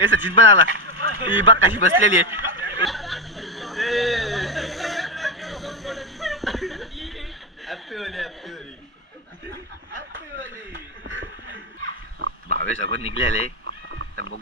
ए सचिन पण आला. ही बघ कशी बसलेली आहे. भावेश आपण निघलेले तर बघू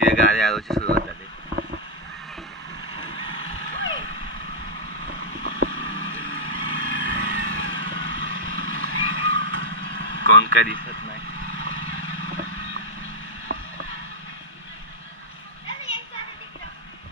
तिथे गाडी आलोची सुरुवात झाली. कोण काय दिसत नाही.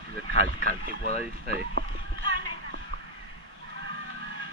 तिथं खालती पोळा दिसतोय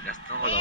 जास्त होला.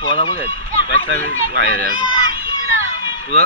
पोळा कुठे बाहेर आहे तुला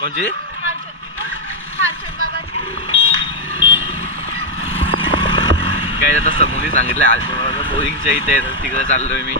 कोणची काय आता समोर सांगितलं आज मला बोरिंगच्या इथे तिकडे चाललोय मी.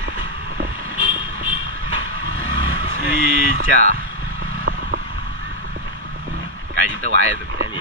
काय तिथं वायर त्याने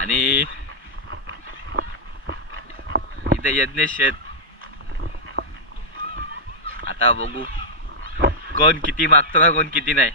आणि इथे यज्ञेश शेत. आता बघू कोण किती मागतो ना कोण किती नाही.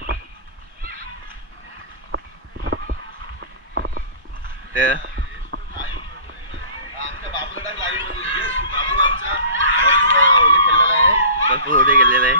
तर भरपूर होते गेलेलं आहे.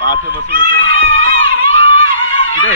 पाच बसून होते कुठे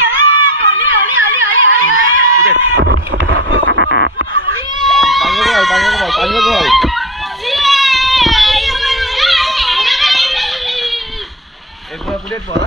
पुढे पोरा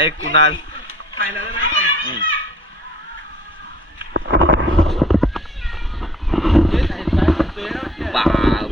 एक कुणाल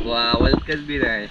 वलकच बी नाही.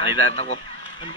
आणि जात नको पण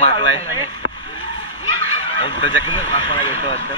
मागलाय त्याच्याकडे मागवायला गेलतो वाटतं.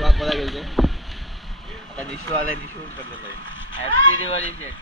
मागवायला गेलतो आता निशू आलाय. निशू करलेलं आहे. हॅपी दिवाळी शेट.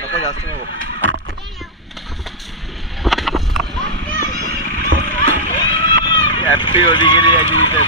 नको जास्त नको. हॅपी होली गेली याची इथे.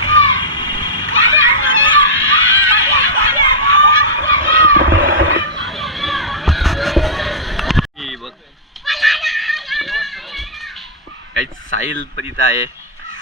काही साहिल पण इथं आहे.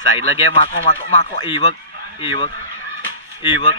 साहिलला घ्या माको माको माको. ई बघ ई बघ ई बघ.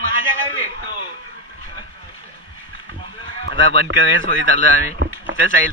आता बंद करण्यास सोयी चाललोय आम्ही. चल साहिल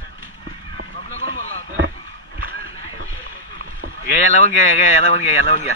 घ्या याला पण घ्या याला पण घ्या याला पण घ्या.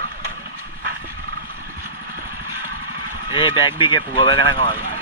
हे बॅग बी घ्या फुगा बॅग नका मला.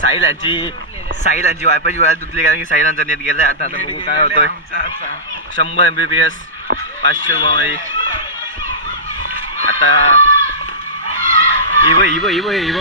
साहिलांची वायफायची वेळा तुटली कारण की साहिलांचा नेट गेलाय. आता बघू काय होतोय. 100 MBPS 500 रुपयामध्ये. आता इव इव इव इव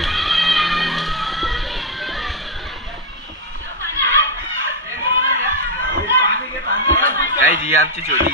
काय जी आमची छोटी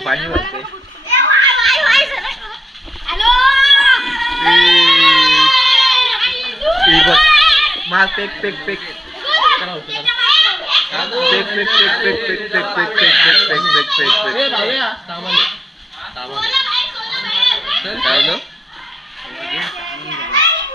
पाणी भरते. मार पेक पेक पेक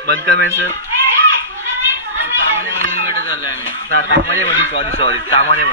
बंद कर सर. तामाने बंधू सॉरी तामाने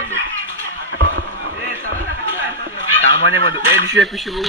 बंधू ए दिवशी पिशवी बघू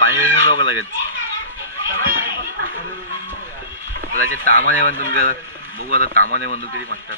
पाणी बघ लगेच. त्याचे तामाने बंधून गेलं बघू आता. तामाने बंधू किती मागतात.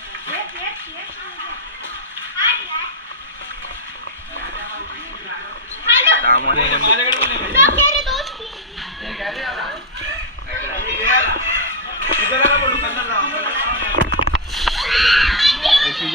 चामोने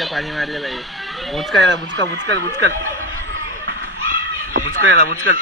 पाणी मारले पाहिजे. बुचका बुचका बुचकल बुचकल बुचकल बुचकल.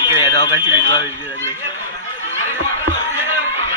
इकडे या दोघांची विधवा विजय लागली.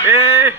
ए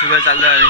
शुगर चाललो आम्ही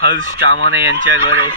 हर्ष चामोने यांच्या घरी.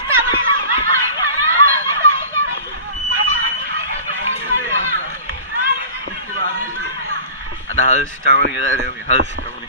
आता हर्ष चामोने गेला. हर्ष चामोने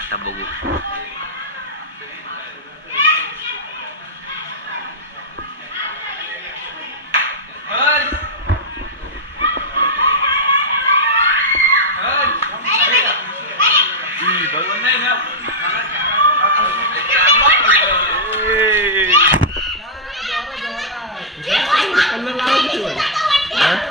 आता बघू.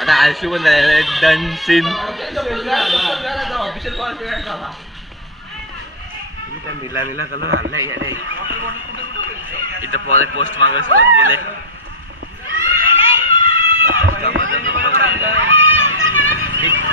आता आळशी पण डनसीन नीला नीला कलर आणलाय. इथं पोस्ट मागे सुरुवात केले.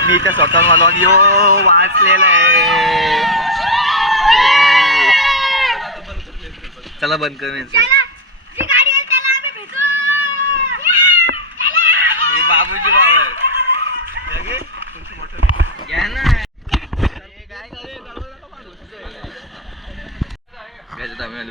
मी इथं स्वतः मला वाचलेला आहे. चला बंद कर. बाबूजी बाबा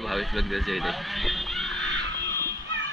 भावेश बंदरच्या इथे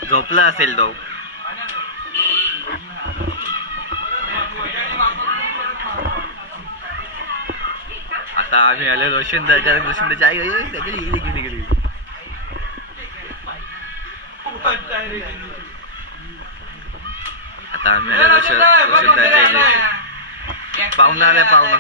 झोपला असेल तो. आता आम्ही आलो रोशनदाच्या आई गेली. आता आम्ही आलो रोशनदाच्या इथे. पाहुणा आलाय पाहुणा.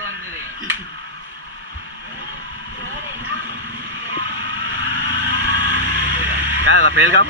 काय झाला पेलगाव.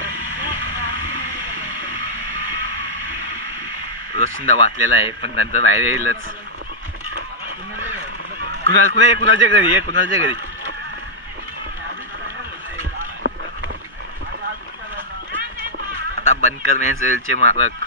रोशनदा वाचलेला आहे पण नंतर बाहेर येईलच. कुणाच्या घरी आहे. कुणाच्या घरी आता बनकर मेन्सचे मालक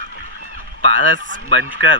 पारस बनकर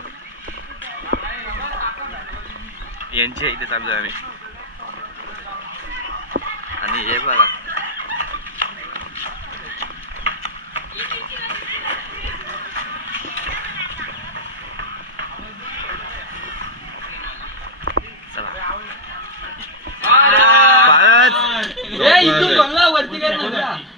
यांच्या इथे चाललो आम्ही. आणि हे बघा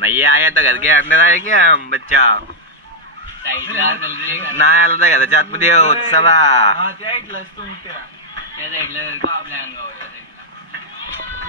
नहीं आया तो घर के अंदर आया क्या बच्चा. नाही आला तर घराच्या आतमध्ये चला.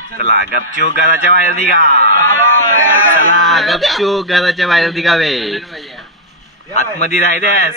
चला गपचूप घराच्या बाहेर निघा. चला गपचूप घराच्या बाहेर निघावे. आतमध्ये राहिल्यास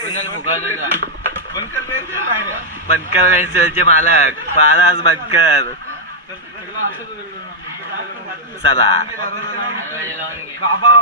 बनकर मेन्सचे मालक पारस बनकर. चला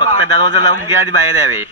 फक्त दरवाजा लावून घ्या आणि बाहेर यावे.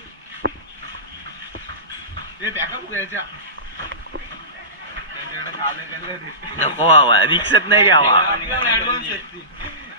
नको व्हावा. रिक्षात नाही घ्यावा.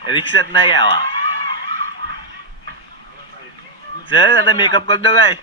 रिक्षात नाही घ्यावा. चल आता मेकअप करतो काय.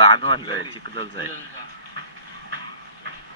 आणू आणलंय चिकलच आहे.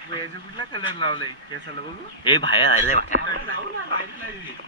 कुठला कलर लावलाय केसाला बघू. हे बाहेर राहिलंय.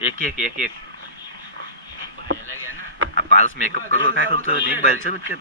एक एक एक एक पारस मेकअप करू काय करतो. एक बैलचं पटकन.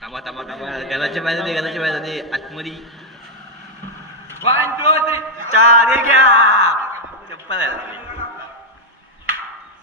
थांबा थांबा थांबा. घराच्या बाहेर दे. घराच्या बाहेर दे. आतमध्ये 1 2 3 4 घ्या. चप्पल आहे.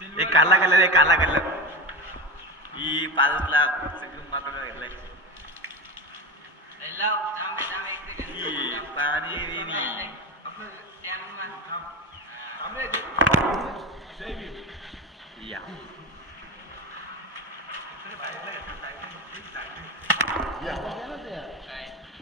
एक काला कलर आहे काला कलर ही 5 लाख सगळं मात्र घेतलंय पाणी या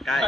काय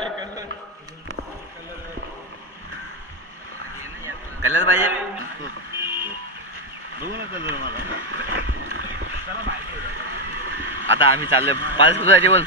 कलर पाहिजे आता आम्ही चाललोय पारस तुझ्याचे बोल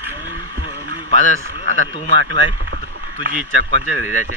पारस आता तू मागलाय तुझी इच्छा कोणच्या घरी जायचे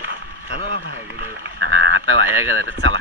हा आता बाहेर करायचं चला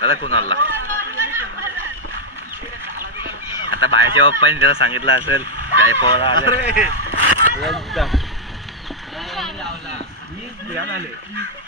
दादा कोणाला आता बाहेरच्या पप्पाने त्याला सांगितलं असेल काय पोहला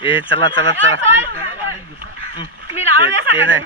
ए चला चला चला ते नाही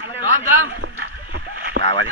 बाबा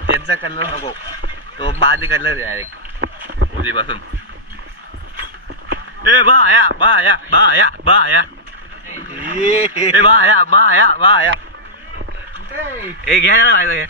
त्यांचा कलर नको तो बाद कलर डायरेक्ट उलीपासून ए बाया बाया बाया बाया ए बाया बाया बाया ए घ्या बाहेर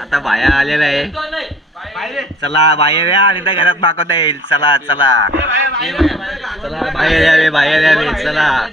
आता बाया आलेला आहे चला बाहेर या आणि त्या घरात मागवता येईल चला चला चला बाहेर यावे बाहेर यावे चला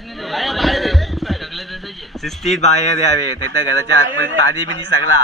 शिस्तीत बाहेर यावे नाही तर घराच्या आतमध्ये पाणी बिनी सगळा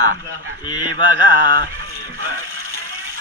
हे बघा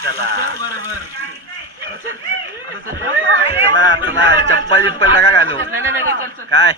चला चला चला चप्पल बिप्पल नका घालू काय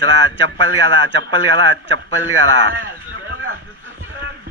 चला चप्पल घाला चप्पल घाला चप्पल घाला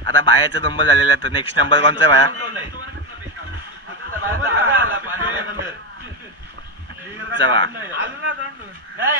आता बाहेरचा नंबर झालेला आहे तर नेक्स्ट नंबर कोणचा बाया चला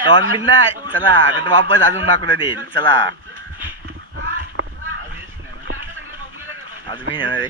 टॉन बिन नाही चला आता वापस अजून माकडं देईल चला अजून मी येणार आहे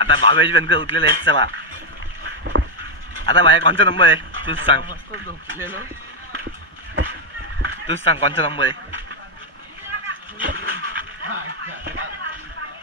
आता भावेश बनकर उठलेले आहेत चला आता बाहेर कोणचा नंबर आहे तूच सांग तूच सांग कोणचा नंबर आहे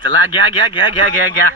चला घ्या घ्या घ्या घ्या घ्या घ्या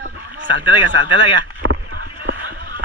चालत्याला घ्या चालत्याला घ्या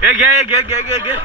हे घे घे घे घे घे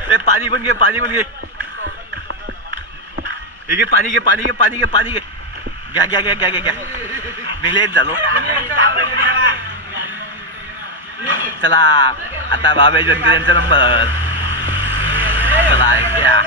हे पाणी पण घे पाणी पण घे हे घे पाणी घे पाणी घे पाणी घे पाणी घे घ्या घ्या घ्या घ्या घ्या घ्या मी लेट झालो चला आता भावेश बनकर यांचा नंबर चला घ्या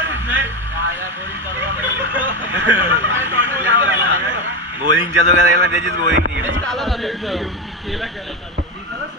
बोलिंगच्या लोकांना गेला त्याचीच बोलिंग निघली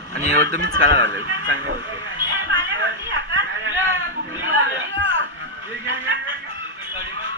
आणि एवढं तुम्हीच करा लागले चांगलं होतं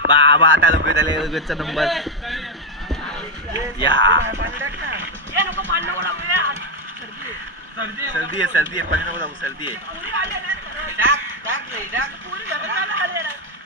बाबा आता लोक त्याला योगेशचा नंबर या सर्दी आहे सर्दी आहे पाणी नको जाऊ सर्दी आहे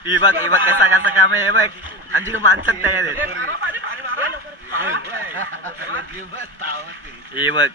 हे बघ कसा कसा काम आहे हे बघ आमची माणसात तयार आहेत हे बघ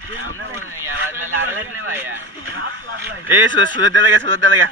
ए सुरद्याला घ्या सुरद्याला घ्या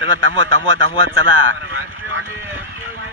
चला थांबवा थांबवा थांबवा चला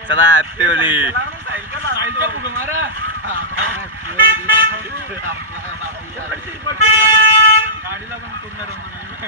चला हॅपी होली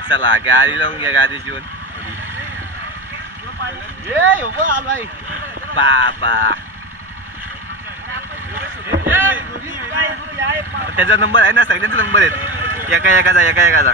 चला गाडी लावून घ्या गाडी जीवन बाबा त्याचा नंबर आहे ना सगळ्यांचा नंबर आहेत एका एकाचा एका एकाचा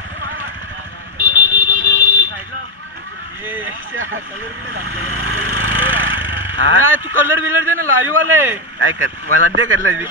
हा तू कलर बिलर दे ना लाईव्ह वाले काय कर मला दे कलर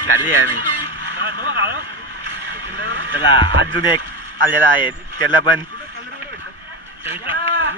खाली आहे मी चला अजून एक आलेला आहे त्याला पण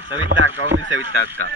सविता अक्का सविता अक्का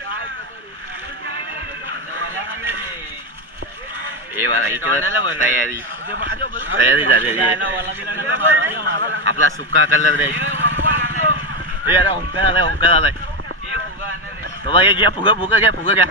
हे बघा इकडे तयारी तयारी झालेली आहे आपला सुका कलर दे हे आता ओंकार आलाय ओंकार आलाय बाबा हे घ्या फुगा फुगा घ्या फुगा घ्या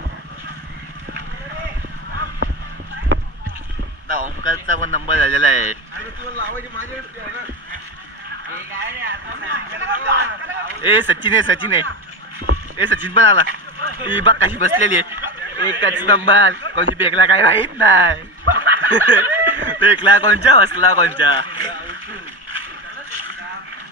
आता ओंकारचा पण नंबर झालेला आहे ए सचिन आहे सचिन आहे ए सचिन पण आला ही बघ कशी बसलेली आहे एकच नंबर कोणची पेकला काय माहित नाही पेकला कोणच्या बसला कोणच्या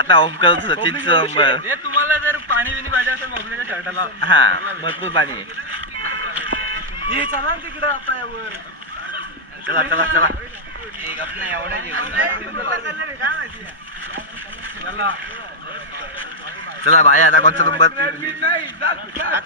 आता ओमकार सचिनचा नंबर. तुम्हाला जर पाणी बिनी पाहिजे असेल बबलीच्या शर्टाला हा भरपूर पाणी आहे. ये चला तिकडं आता यावर. चला चला चला चला भाई आता कोणता नंबर.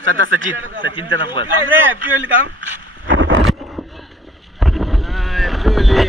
स्वतः सचिनचा नंबर. हॅपी होईल काम.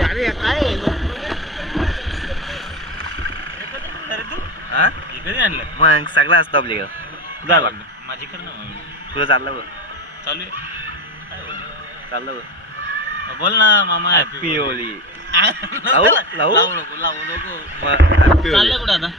अरे काय हा कधी आणलं मग सगळं असतं आपल्याकडं. जा बघ माझी कर ना तुझं चाललं बघ. चालू आहे चाललं बघ. बोल ना मामा. Happy Holy. लावू नको लावू नको. Happy Holy. चाललं कुठं आता.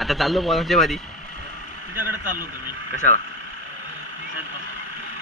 आता चाललो पोरांच्या वादी. तुझ्याकडे चाललो तुम्ही कशाला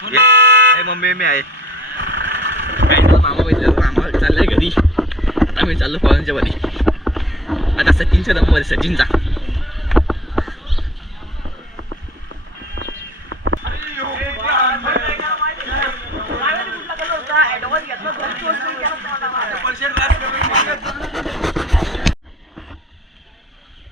कोण? अरे मम्मी मी आहे. काही नाही मामा पाहिजे मामा चाललाय घरी. आता मी चाललो पोरांच्या वादी. आता सचिनचा नंबर सचिनचा.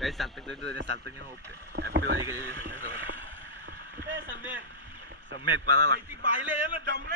काही चालतं की हॅपी होली गेली. सम्यक पळाला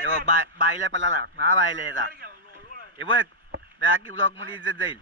तेव्हा बाईला पळाला हा बाईला येतात. हे बघ बाकी ब्लॉक मध्ये इज्जत जाईल.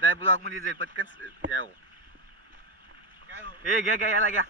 त्या ब्लॉक मध्ये जाईल पटकन घ्या. हे घ्या घ्या याला घ्या.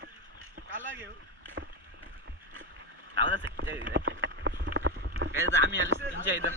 आम्ही आलो तुमच्या इथं.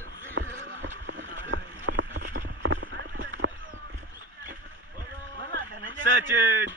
सचिन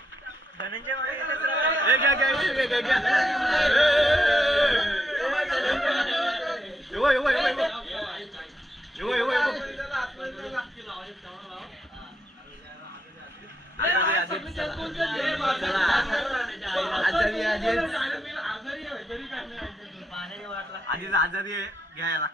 आधीच आजारी आहे घ्यायला.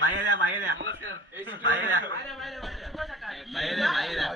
बाहेर या बाहेर या बाहेर या बाहेर या बाहेर या.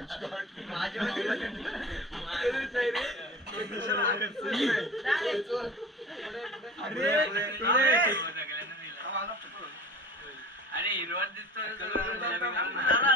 अरे हिरवा दिसतो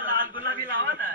लाल गुलाबी लावा ना.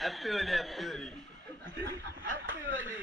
Happy Holi happy Holi happy Holi.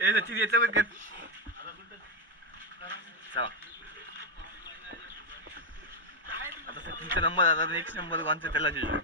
ए सचिन याचं बघ चला. आता सचिनचा नंबर आता नेक्स्ट नंबर कोणचा त्याला देऊ.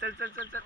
चल चल चल चल.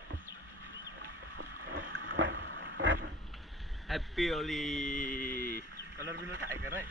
Happy Holy. कलर बिलर काय कराय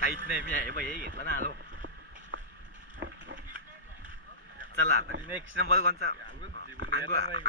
काहीच नाही. मी आहे बाई हे घेतला ना आलो. चला आता नेक्स्ट नंबर कोणचा.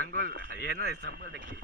अंगोल येणार 100%.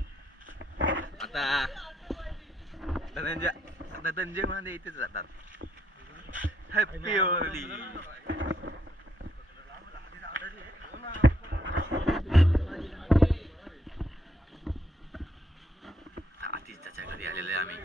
आता धनंजय मध्ये इथेच जातात. Happy Holy. आतिशच्या घरी आलेले आम्ही.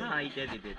हा इथे तिथे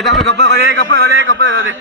गप्पा करे गप्पा करे गप्पा करे.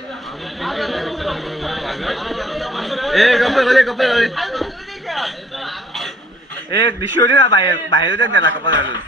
गप्पा करे गप्पा करे. एक दिशी होती ना बाहेर बाहेर होते त्याला कपडा घालून.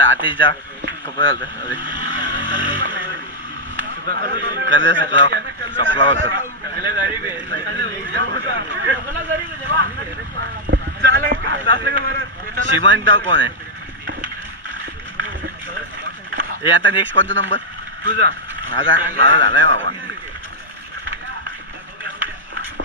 आतिशच्या कपडा घालतो कलर सपला होता. श्रीमंत कोण आहे हे. आता नेक्स्ट कोणता नंबर तुझा. माझा माझा झालाय बाबा.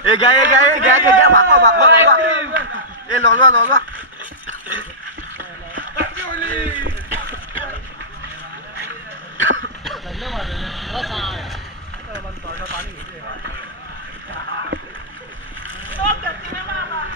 ए घ्या घ्या घ्या घ्या भाकवा भाकवा भाकवा. ए लोलवा लोलवा.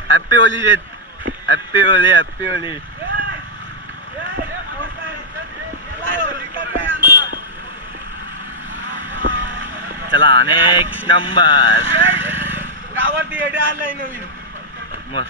हॅपी होली शेत. Happy Holi happy Holy. चला नेक्स्ट नंबर. गावात येडे आलाय नवीन. मग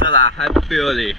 चला हॅपी होली.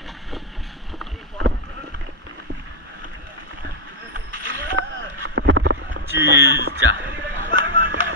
चीजचा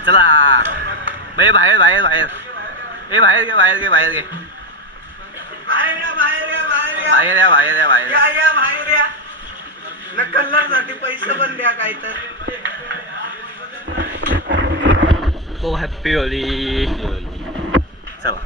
चला बाई बाहेर बाहेर बाहेर. ए बाहेर घे बाहेर घे बाहेर घे. बाहेर या बाहेर या बाहेर या बाहेर या बाहेर या बाहेर या या बाहेर या. न कलर साठी पैसे पण द्या काय तर. तो हॅपी होली. चला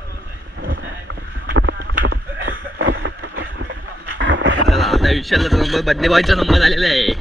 चला आता विशालचा नंबर बर्थडे बॉयचा नंबर आलेला आहे.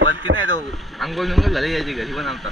वरती नाही तो अंघोळ बिंघोळ झाली यायची घरी पण आमचा.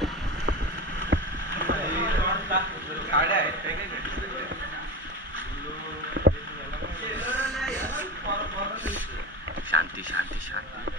शांती शांती शांती.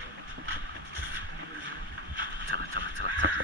चला चला चला चला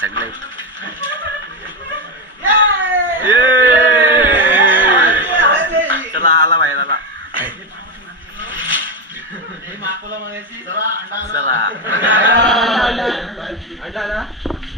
सगळे चला आला बाहेर आला. चला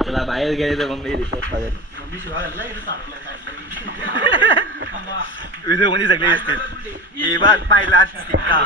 चला बाहेर गेले तर मम्मी व्हिडिओ मध्ये सगळे दिसतील. बात पाहिला का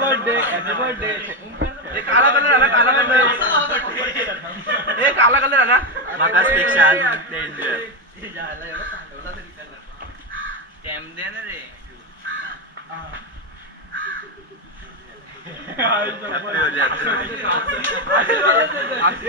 बर्थडे हॅपी बर्थडे. एक काला कलर आला काला कलर. एक काला कलर आला मागासपेक्षा टॅम दे ना रे.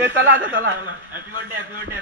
चला आता चला. Happy birthday happy birthday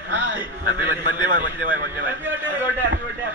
happy birthday bye birthday bye birthday bye. Happy birthday happy birthday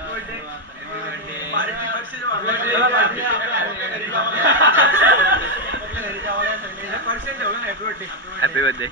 happy birthday. Happy birthday.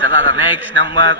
चला आता नेक्स्ट नंबर.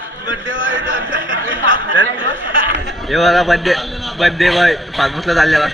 हे बघा बर्थडे बर्थडे बॉय फार्मसला चाललेला.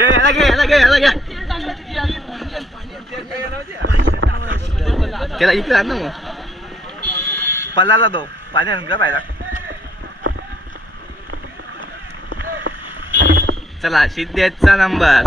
याला घे याला घे याला घ्या. त्याला इकडे आण ना मग. पल्ला तो पाणी आण का पाहिला. चला सिद्धेचा नंबर.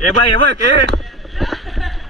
हे बघ हे बघ हे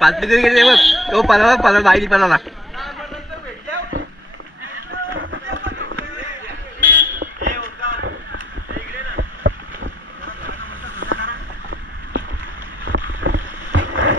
पाच पिकरी गेले बघ. तो पळाला पळाला बाईली पळाला.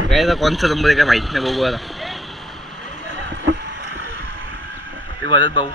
काय कोणचा नंबर आहे काय माहित नाही. बघू आता ते भरत भाऊ.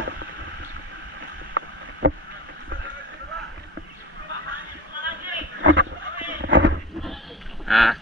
हा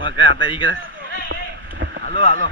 मग काय आता इकडे आलो आलो.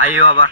आई बाबा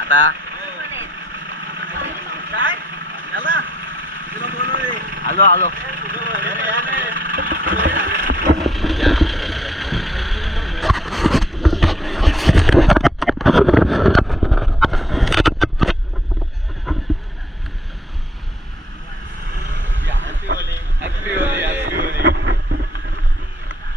आता आलो आलो.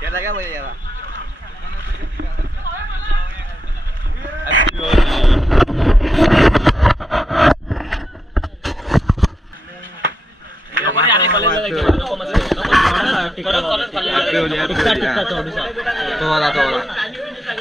त्याला काय बोल याला.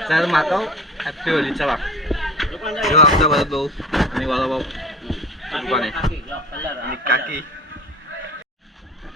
तर माका हॅपी होली. चला आमचा भरत भाऊ आणि वाला भाऊ दुकान आहे आणि काकी.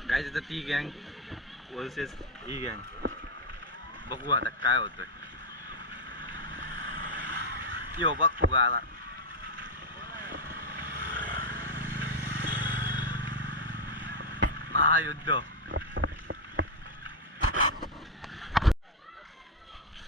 गायचं तर ती गँग वर्सेस ही गँग. बघू आता काय होतंय. यो बघ फुगा आला. महायुद्ध.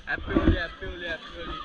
Happy Holi happy Holi happy Holy.